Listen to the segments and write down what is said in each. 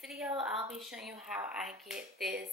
video, I'll be showing you how I get this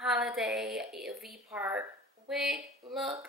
holiday V-part wig look.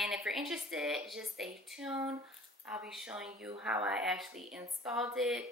And if you're interested, just stay tuned. I'll be showing you how I actually installed it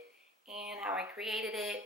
and how I created it.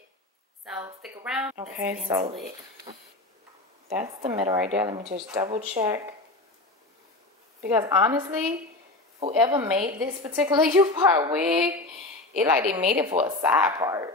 So stick around. Okay, so that's the middle right there. Let me just double check. Because honestly, whoever made this particular U-part wig, it like they made it for a side part.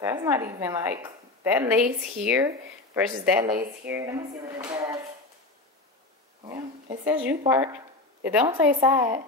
That's not even like that lace here versus that lace here. Let me see what it says. Yeah, it says U-part. It don't say side.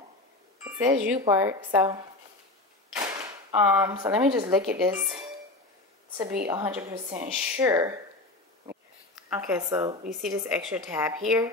It says U-part. So let me just look at this to be 100% sure. Okay, so you see this extra tab here.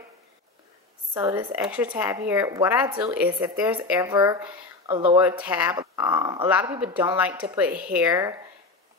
So this extra tab here, what I do is if there's ever a lower tab, a lot of people don't like to put hair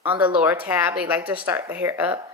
on the lower tab. They like to start the hair up.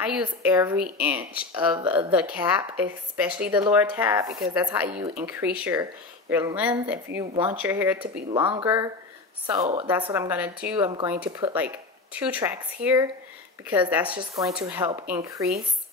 I use every inch of the cap, especially the lower tab, because that's how you increase your length if you want your hair to be longer. So that's what I'm gonna do. I'm going to put like 2 tracks here because that's just going to help increase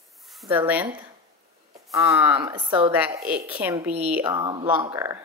the length so that it can be longer.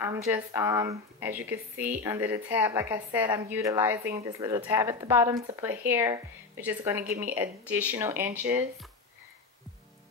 I'm just, as you can see under the tab, like I said, I'm utilizing this little tab at the bottom to put hair, which is going to give me additional inches.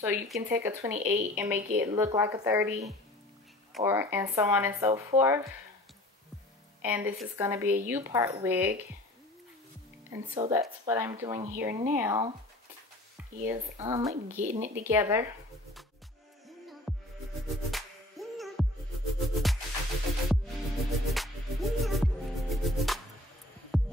So you can take a 28 and make it look like a 30, and so on and so forth. And this is going to be a U-part wig. And so that's what I'm doing here now, is getting it together.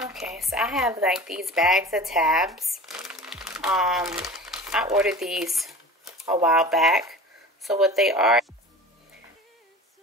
Okay, so I have like these bags of tabs. I ordered these a while back. So what they are,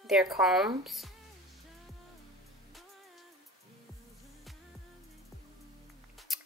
they're combs.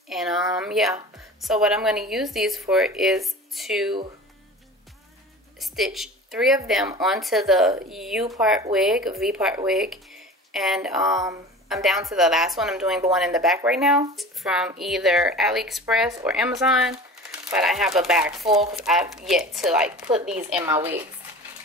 And yeah, so what I'm going to use these for is to stitch 3 of them onto the U-part wig, V-part wig, and I'm down to the last one. I'm doing the one in the back right now from either AliExpress or Amazon, but I have a bag full because I've yet to like put these in my wigs.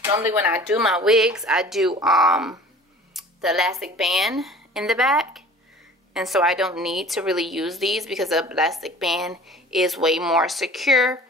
Normally when I do my wigs, I do the elastic band in the back, and so I don't need to really use these because the elastic band is way more secure.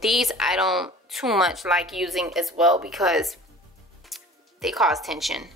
These I don't too much like using as well because they cause tension.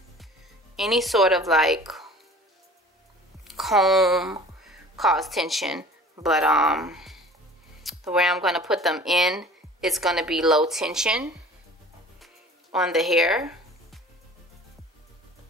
Any sort of like comb cause tension, but the way I'm going to put them in is going to be low tension on the hair.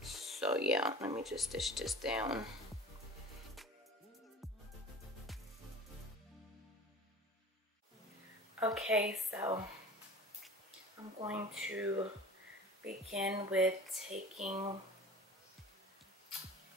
So yeah, let me just stitch this down. Okay, so I'm going to begin with taking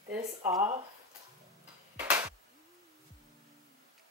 this off.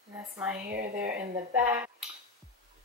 And that's my hair there in the back.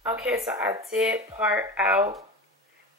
Okay, so I did part out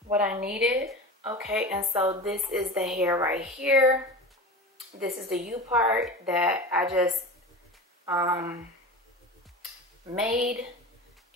what I needed. Okay, and so this is the hair right here. This is the U part that I just made,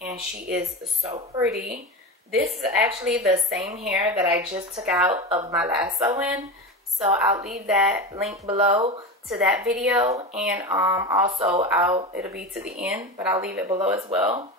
and she is so pretty. This is actually the same hair that I just took out of my last sew-in, so I'll leave that link below to that video, and also it'll be to the end, but I'll leave it below as well.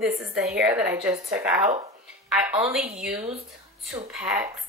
This is the hair that I just took out. I only used 2 packs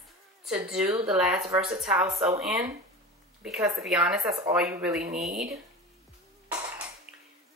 to do the last versatile sew-in because, to be honest, that's all you really need.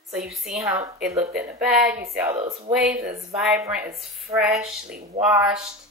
So you see how it looked in the bag. You see all those waves. It's vibrant. It's freshly washed.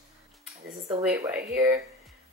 This is the wig right here.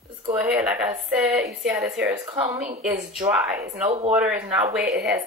Just go ahead. Like I said, you see how this hair is combing? It's dry. It's no water. It's not wet. It has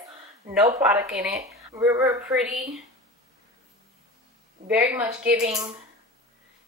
no product in it. Real, real pretty. Very much giving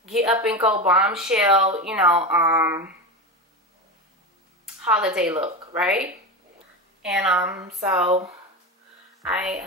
get up and go bombshell, you know, holiday look, right? And so I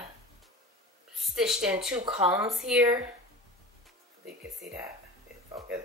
stitched in 2 combs here. You can see that.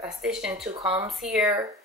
I stitched in 2 combs here.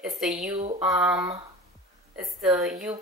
It's the U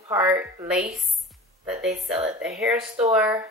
part lace that they sell at the hair store.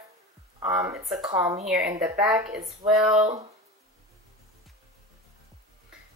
It's a comb here in the back as well.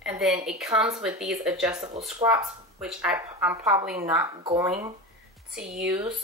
And then it comes with these adjustable scraps, which I'm probably not going to use.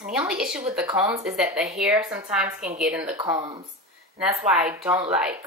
And the only issue with the combs is that the hair sometimes can get in the combs. And that's why I don't like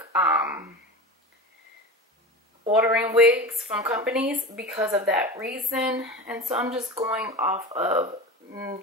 ordering wigs from companies, because of that reason. And so I'm just going off of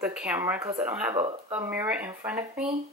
the camera because I don't have a mirror in front of me.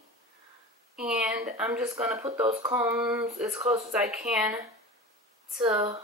And I'm just going to put those combs as close as I can to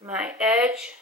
my edge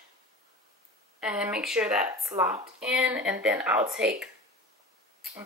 and make sure that's locked in. And then I'll take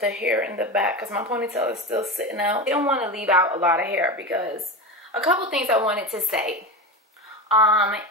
the hair in the back because my ponytail is still sitting out. I don't want to leave out a lot of hair because a couple things I wanted to say.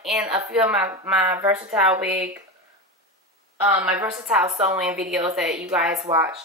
In a few of my versatile wig, my versatile sewing videos that you guys watched,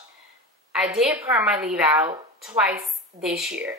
I did perm my leave out twice this year.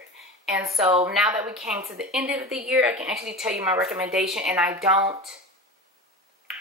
And so now that we came to the end of the year, I can actually tell you my recommendation, and I don't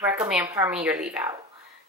recommend perming your leave out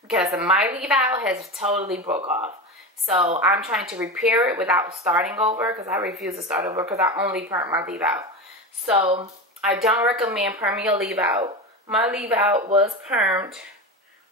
because my leave out has totally broke off. So I'm trying to repair it without starting over because I refuse to start over because I only permed my leave out. So I don't recommend perming your leave out. My leave out was permed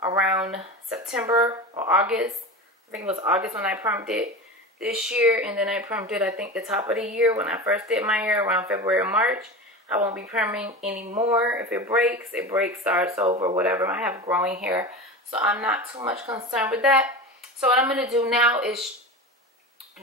around September or August. I think it was August when I permed it this year, and then I permed it I think the top of the year when I first did my hair around February or March. I won't be perming anymore. If it breaks, starts over, whatever. I have growing hair, so I'm not too much concerned with that. So what I'm going to do now is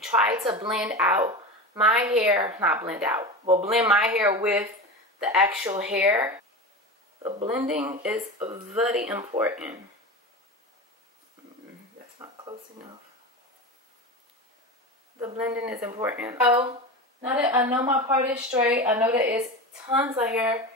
try to blend out my hair, blend my hair with the actual hair. The blending is very important. That's not close enough. The blending is important. So now that I know my part is straight, I know that it's tons of hair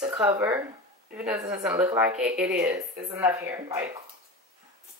to cover. Even though it doesn't look like it, it is. There's enough hair. Like,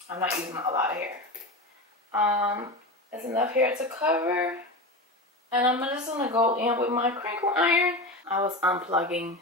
I'm not using a lot of hair. There's enough hair to cover. And I'm just gonna go in with my crinkle iron. I was unplugging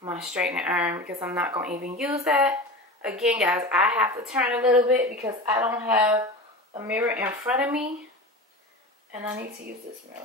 my straightening iron because I'm not gonna even use that. Again, guys, I have to turn a little bit because I don't have a mirror in front of me. And I need to use this mirror.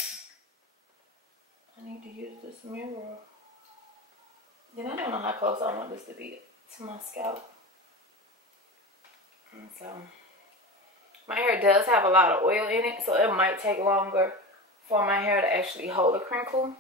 Then I don't know how close I want this to be to my scalp. And so my hair does have a lot of oil in it, so it might take longer for my hair to actually hold a crinkle.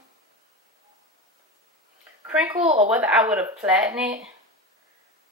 Or whether I would have plaited it,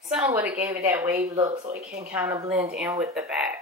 something would have gave it that wave look so it can kind of blend in with the back.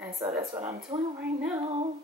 And so that's what I'm doing right now.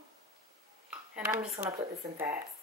And I'm just gonna put this in fast.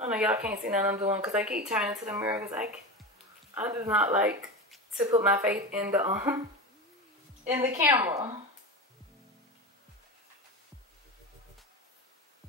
I know y'all can't see nothing I'm doing because I keep turning to the mirror because I do not like to put my face in the camera.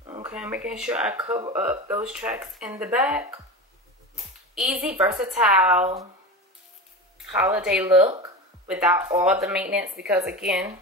Okay, making sure I cover up those tracks in the back. Easy, versatile holiday look without all the maintenance, because again,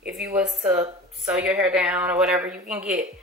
if you was to sew your hair down or whatever, you can get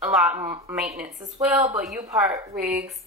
a lot of maintenance as well. But U-part wigs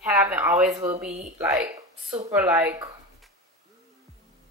have and always will be like super like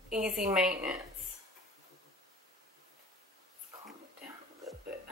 easy maintenance. Let's calm it down a little bit.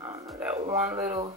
I don't know, that one little,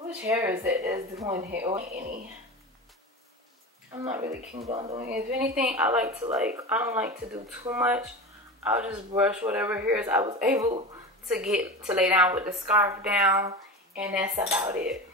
which hair is it that's doing here or any? I'm not really keen on doing it. If anything, I don't like to do too much. I'll just brush whatever hairs I was able to get to lay down with the scarf down, and that's about it.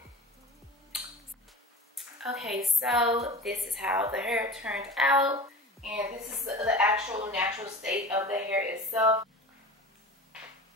Okay, so this is how the hair turned out, and this is the actual natural state of the hair itself.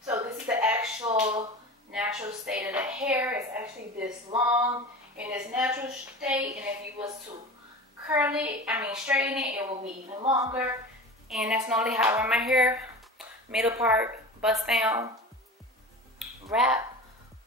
So this is the actual natural state of the hair. It's actually this long in its natural state, and if you was to straighten it, it will be even longer. And that's normally how I wear my hair. Middle part, bust down, wrap.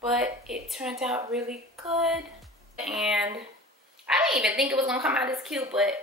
but it turned out really good. And I didn't even think it was gonna come out this cute, but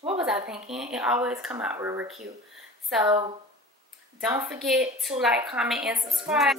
what was I thinking? It always come out real cute. So don't forget to like, comment, and subscribe.